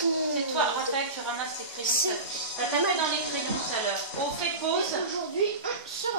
C'est toi, Raphaël, tu ramasses les crayons seuls. T'as tapé dans les crayons tout à l'heure. On fait pause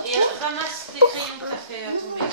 et ramasse les crayons que t'as fait tomber.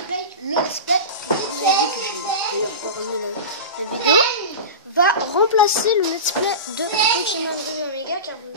Va remplacer le let's play de Pokémon Bleu Omega car vous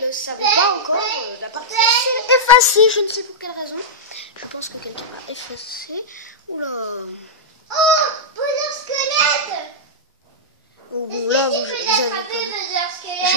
ne le savez pas encore. La partie est effacée, je ne sais pour quelle raison. Je pense que quelqu'un a effacé. Oula. Oh, Buzzer Squelette. Oh, bon, là, vous J'ai avez pas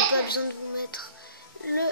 pas besoin de vous mettre le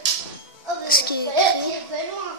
ce qui est écrit. pas loin.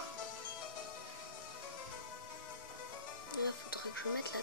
Là, faudrait que je mette la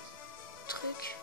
truc.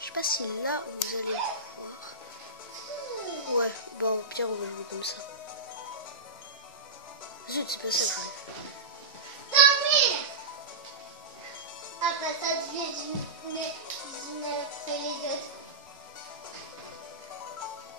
Je sais pas si là vous allez voir. Ouais, bon, au pire, on va jouer comme ça. Zut, c'est pas ça que je voulais. Ah bah ça devient une après les autres.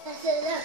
Ça c'est là.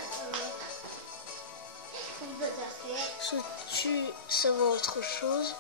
On peut faire. Souhaites-tu savoir autre chose?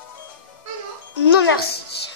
Non, merci.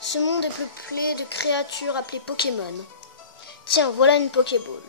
Ce monde est peuplé de créatures appelées Pokémon. Tiens, voilà une Pokéball.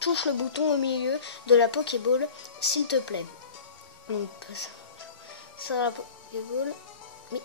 Touche le bouton au milieu de la Pokéball, s'il te plaît. Donc, ça la Pokéball. Mais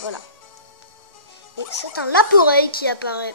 voilà. Et c'est un Laporeille qui apparaît.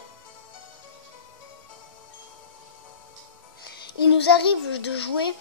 Il nous arrive de jouer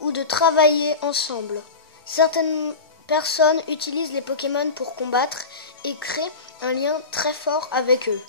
ou de travailler ensemble. Certaines personnes utilisent les Pokémon pour combattre et créent un lien très fort avec eux.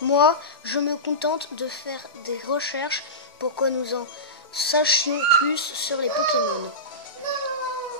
Moi, je me contente de faire des recherches pour que nous en sachions plus sur les Pokémon.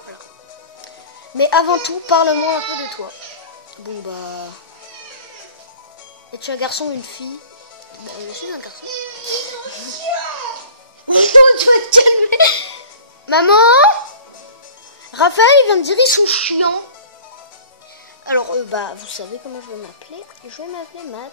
Voilà. Mais avant tout, parle-moi un peu de toi. Bon bah... Es-tu un garçon ou une fille? Bah, je suis un garçon. Tu vas te calmer. Maman, Raphaël il vient me dire ils sont chiants. Alors bah vous savez comment je vais m'appeler? Je vais m'appeler Matt.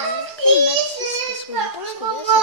Mathis, parce que je pense que là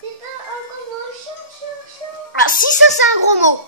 C'est pas un gros mot, chien. Ah si, ça c'est un gros mot.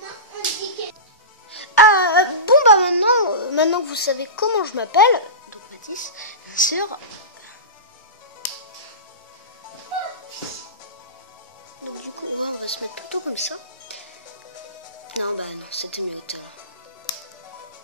Non, on dit que... Ah bon bah maintenant que vous savez comment je m'appelle, donc Mathis, bien sûr. Donc du coup on va se mettre plutôt comme ça. Non bah non, c'était mieux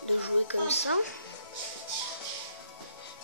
de jouer comme ça.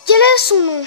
Quel est son nom?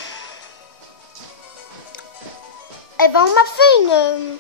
Eh ben on m'a fait une...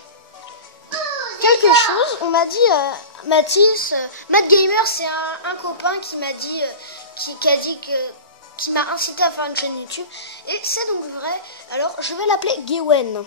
quelque chose, on m'a dit Mathis, Matt Gamer c'est un copain qui m'a dit qui m'a incité à faire une chaîne YouTube et c'est donc vrai. Alors je vais l'appeler Gwen.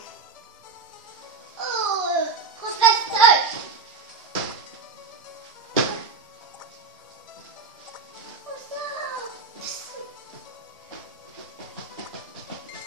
Oh, professeur.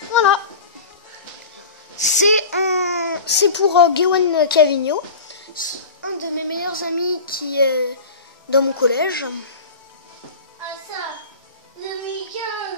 Voilà. C'est pour Gwen Cavigno, un de mes meilleurs amis qui est dans mon collège. Ah ça, 2015.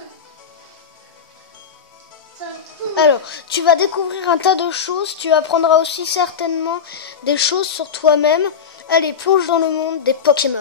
Alors, tu vas découvrir un tas de choses, tu apprendras aussi certainement des choses sur toi-même. Allez, plonge dans le monde des Pokémon.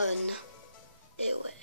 Et ouais.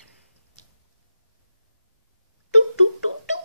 Tout, tout, tout, tout.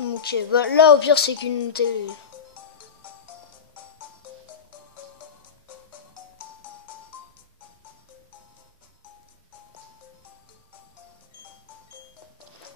Ok, bah là au pire c'est qu'une télé.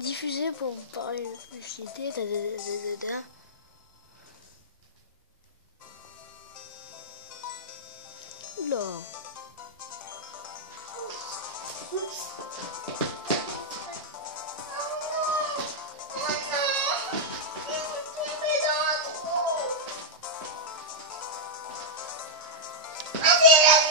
Diffusé pour vous parler de publicité. Oula.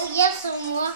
Regarde sur moi.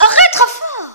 Arrête, trop fort.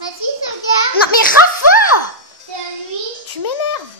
Mathis, regarde. Non mais Rafa, C'est la nuit. tu m'énerves.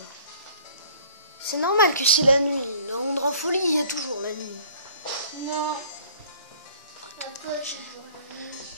C'est normal que c'est la nuit. On rend folie, il y a toujours la nuit. Non.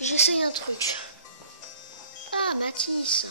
J'essaye un truc. Ah, Mathis.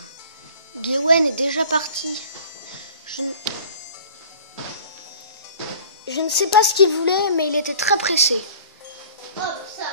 Gawain est déjà parti. Je ne sais pas ce qu'il voulait, mais il était très pressé. Oh, ça.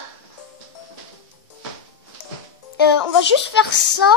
On va juste faire ça.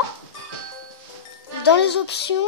Dans les options,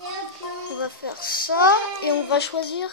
on va faire ça et on va choisir.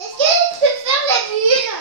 Est-ce que tu peux faire les bulles?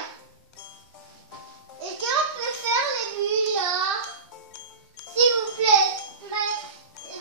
Est-ce qu'on peut faire les bulles là? S'il vous plaît,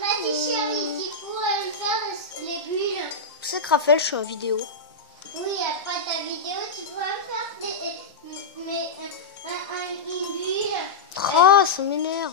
ma petite chérie, tu pourrais me faire les bulles? Tu sais que Raphaël, je suis en vidéo. Oui, après ta vidéo, tu pourrais me faire une bulle. Ah, ça m'énerve.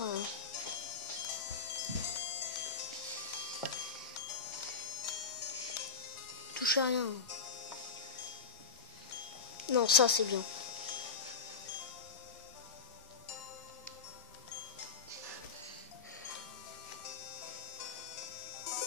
Touche à rien. Non, ça c'est bien.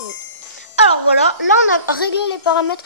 Oui. Alors voilà, là on a réglé les paramètres.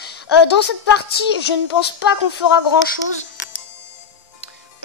Dans cette partie, je ne pense pas qu'on fera grand chose.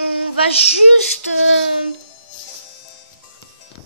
On va juste...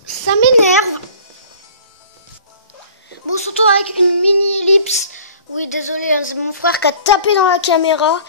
Ça m'énerve. Bon, surtout avec une mini ellipse. Oui, désolé, hein, c'est mon frère qui a tapé dans la caméra.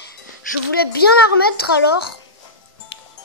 Je voulais bien la remettre alors.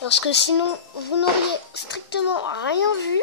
Parce que sinon, vous n'auriez strictement rien vu.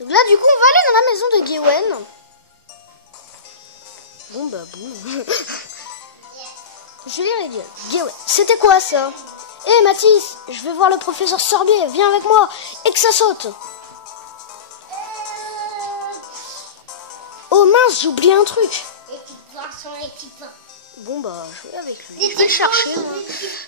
Donc là, du coup, on va aller dans la maison de Gawain. Bon, bah, bon. Je vais lire Gawain. C'était quoi ça? Hé, Mathis, je vais voir le professeur Sorbier. Viens avec moi. Et que ça saute. Oh mince, j'ai oublié un truc. Bon bah, je vais avec lui. Je vais le chercher, moi.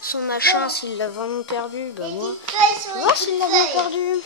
Son machin, s'il l'a vraiment perdu, bah moi. Je vais voir s'il l'a vraiment perdu.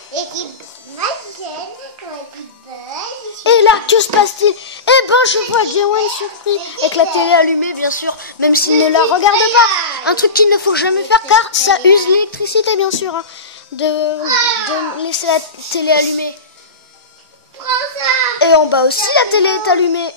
Et là, que se passe-t-il? Eh ben, je vois Gawain surpris. Avec la télé allumée, bien sûr, même s'il ne la regarde pas. Un truc qu'il ne faut jamais faire, car ça use l'électricité, bien sûr. Hein, de laisser la télé allumée. Et en bas aussi, la télé est allumée.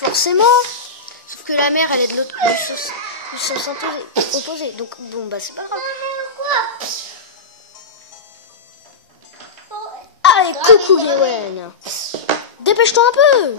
Forcément. Sauf que la mère, elle est de l'autre sens opposé. Donc, bon, bah, c'est pas grave. Allez, coucou, Gawain. Dépêche-toi un peu.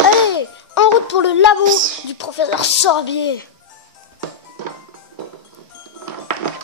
Allez, en route pour le labo du professeur Sorbier.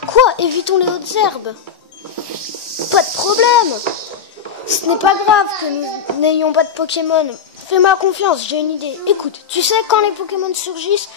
Quoi? Évitons les hautes herbes. Pas de problème. Ce n'est pas grave que nous n'ayons pas de Pokémon. Fais-moi confiance, j'ai une idée. Écoute, tu sais quand les Pokémon surgissent?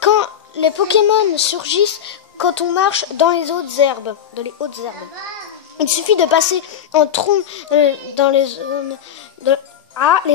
Quand les Pokémon surgissent quand on marche dans les hautes herbes. Dans les hautes herbes. Il suffit de passer en trompe dans les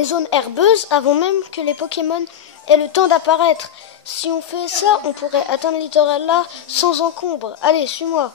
zones herbeuses avant même que les Pokémon aient le temps d'apparaître. Si on fait ça, on pourrait atteindre le littoral là sans encombre. Allez, suis-moi.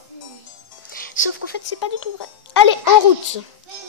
Sauf qu'en fait, c'est pas du tout vrai. Allez, en route.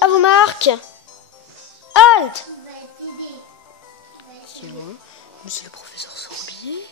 À vos marques. Halte. C'est moi. Monsieur le professeur Sorbier.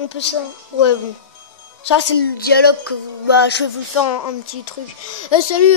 On peut ça. Ouais, bon. Ça, c'est le dialogue que vous... Bah, je vais vous faire un petit truc. Salut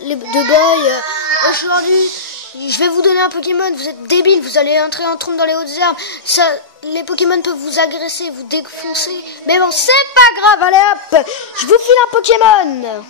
les deux boys. Aujourd'hui, je vais vous donner un Pokémon. Vous êtes débiles. Vous allez entrer en trompe dans les hautes herbes. Ça, les Pokémon peuvent vous agresser, vous défoncer. Mais bon, c'est pas grave. Allez, hop. Je vous file un Pokémon.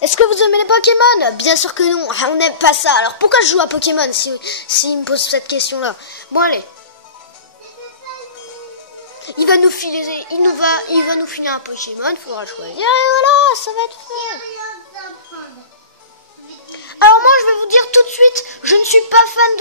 Est-ce que vous aimez les Pokémon? Bien sûr que non. On n'aime pas ça. Alors, pourquoi je joue à Pokémon s'il me pose cette question-là? Bon, allez. Il va nous filer un Pokémon, il faudra choisir et voilà, ça va être fait. Alors moi je vais vous dire tout de suite, je ne suis pas fan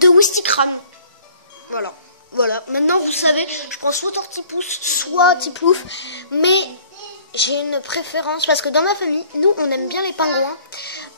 de Wistikram. Voilà, maintenant vous savez, je prends soit Tortipousse, soit Tiplouf, mais j'ai une préférence parce que dans ma famille, nous on aime bien les pingouins.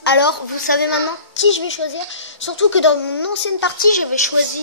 Alors vous savez maintenant qui je vais choisir, surtout que dans mon ancienne partie j'avais choisi...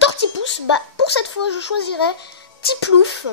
Tortipousse, bah pour cette fois je choisirais Tiplouf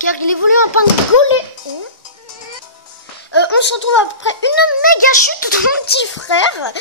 car il évolue en pingouin. On se retrouve après une méga chute de mon petit frère.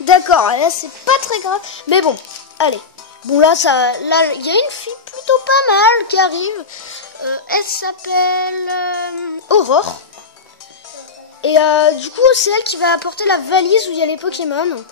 D'accord, là c'est pas très grave, mais bon, allez. Bon là il y a une fille plutôt pas mal qui arrive. Elle s'appelle Aurore. Et du coup c'est elle qui va apporter la valise où il y a les Pokémon.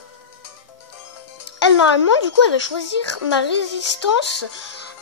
elle, normalement, du coup, elle va choisir ma résistance.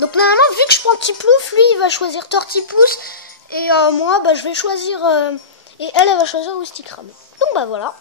Donc, normalement, vu que je prends Petit Plouf, lui, il va choisir Tortipousse. Et moi, bah, je vais choisir... et elle va choisir Wistikram. Donc, bah, voilà.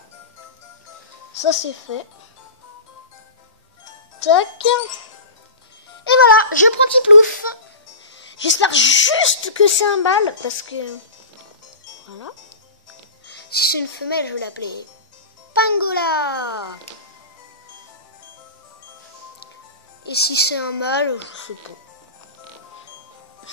Ça, c'est fait. Tac. Et voilà, je prends Petit Plouf. J'espère juste que c'est un mâle, parce que... Voilà. Si c'est une femelle, je vais l'appeler Pangola. Et si c'est un mâle, je sais pas.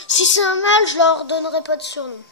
Si c'est un mâle, je leur donnerai pas de surnom.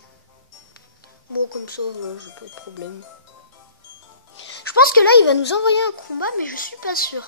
Bon, comme ça, voilà, j'ai pas de problème. Je pense que là, il va nous envoyer un combat, mais je suis pas sûre.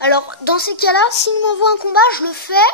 Alors, dans ces cas-là, s'il m'envoie un combat, je le fais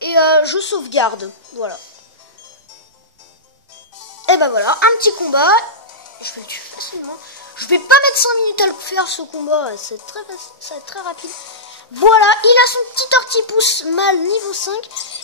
et je sauvegarde. Voilà. Et ben voilà, un petit combat. Je vais le tuer facilement. Je vais pas mettre 5 minutes à le faire, ce combat. Ça va être très rapide. Voilà, il a son petit Tortipousse mâle niveau 5.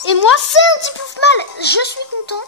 Et moi, c'est un petit pouf mâle. Je suis content.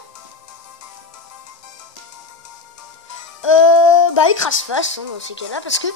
Bah, écrase face hein, dans ces cas-là. Parce que,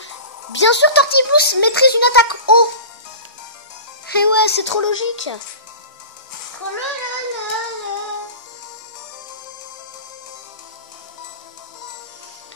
bien sûr, Tortipousse maîtrise une attaque haut. Et ouais, c'est trop logique.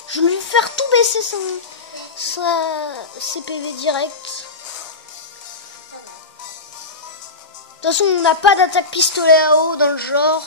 Je vais lui faire tout baisser ses PV direct. De toute façon, on n'a pas d'attaque pistolet à eau dans le genre.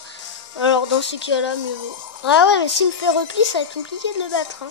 Alors, dans ces cas-là, mieux vaut. Ah ouais, mais s'il me fait repli, ça va être compliqué de le battre. Hein.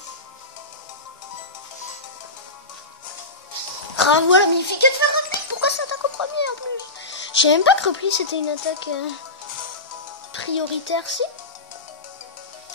Ah voilà, mais il fait que de faire repli. Pourquoi ça attaque au premier en plus? Je savais même pas que repli, c'était une attaque prioritaire, si.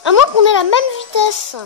À moins qu'on ait la même vitesse.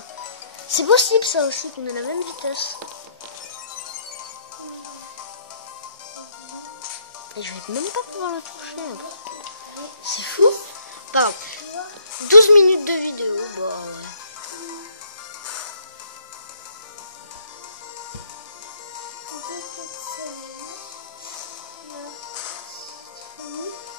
C'est possible ça aussi, qu'on ait la même vitesse. Et je vais même pas pouvoir le toucher. C'est fou. Pardon. 12 minutes de vidéo. Bah ouais.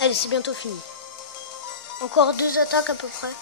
Allez, c'est bientôt fini. Encore 2 attaques à peu près.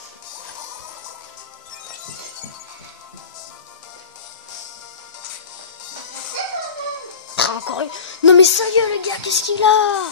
Encore une... Non mais sérieux les gars, qu'est-ce qu'il a?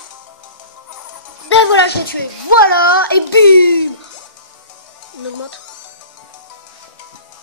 Ben voilà, je l'ai tué. Voilà, et bim. On augmente.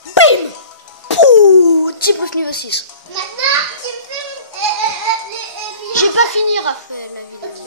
Bim. Pouh, Petit Plouf niveau 6. Maintenant, tu fais J'ai pas fini, Raphaël, la vidéo.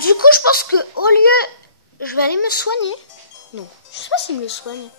Du coup, je pense que au lieu... Je vais aller me soigner. Non, je sais pas s'il me le soigne.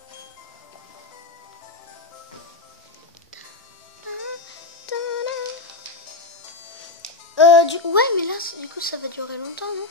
Ouais, mais là, du coup, ça va durer longtemps, non?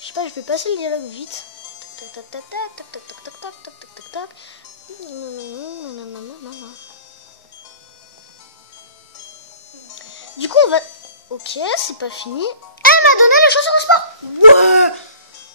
Je sais pas, je vais passer le dialogue vite. Tac, tac, tac, tac, tac, tac, tac, tac, tac, tac, tac, tac, tac. Du coup, on va... Ok, c'est pas fini. Elle m'a donné les chaussures de sport. Ouais.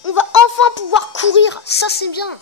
On va enfin pouvoir courir. Ça, c'est bien.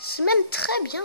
C'est même très bien.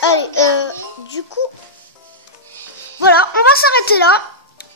Allez, du coup, voilà, on va s'arrêter là.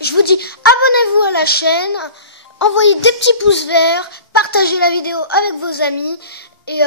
Je vous dis, abonnez-vous à la chaîne, envoyez des petits pouces verts, partagez la vidéo avec vos amis et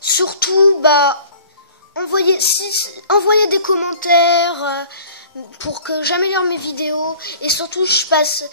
surtout, bah, envoyez des commentaires pour que j'améliore mes vidéos et surtout, je passe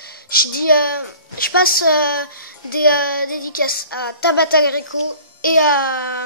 des dédicaces à Tabata Greco et à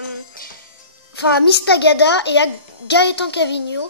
Mistagada et à Gaëtan Cavigno,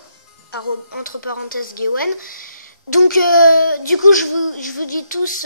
entre parenthèses Gewen. Donc, du coup, je vous dis tous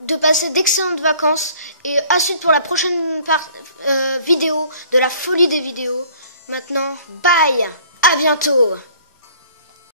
de passer d'excellentes vacances. Et à suite pour la prochaine vidéo de la folie des vidéos. Maintenant, bye, à bientôt.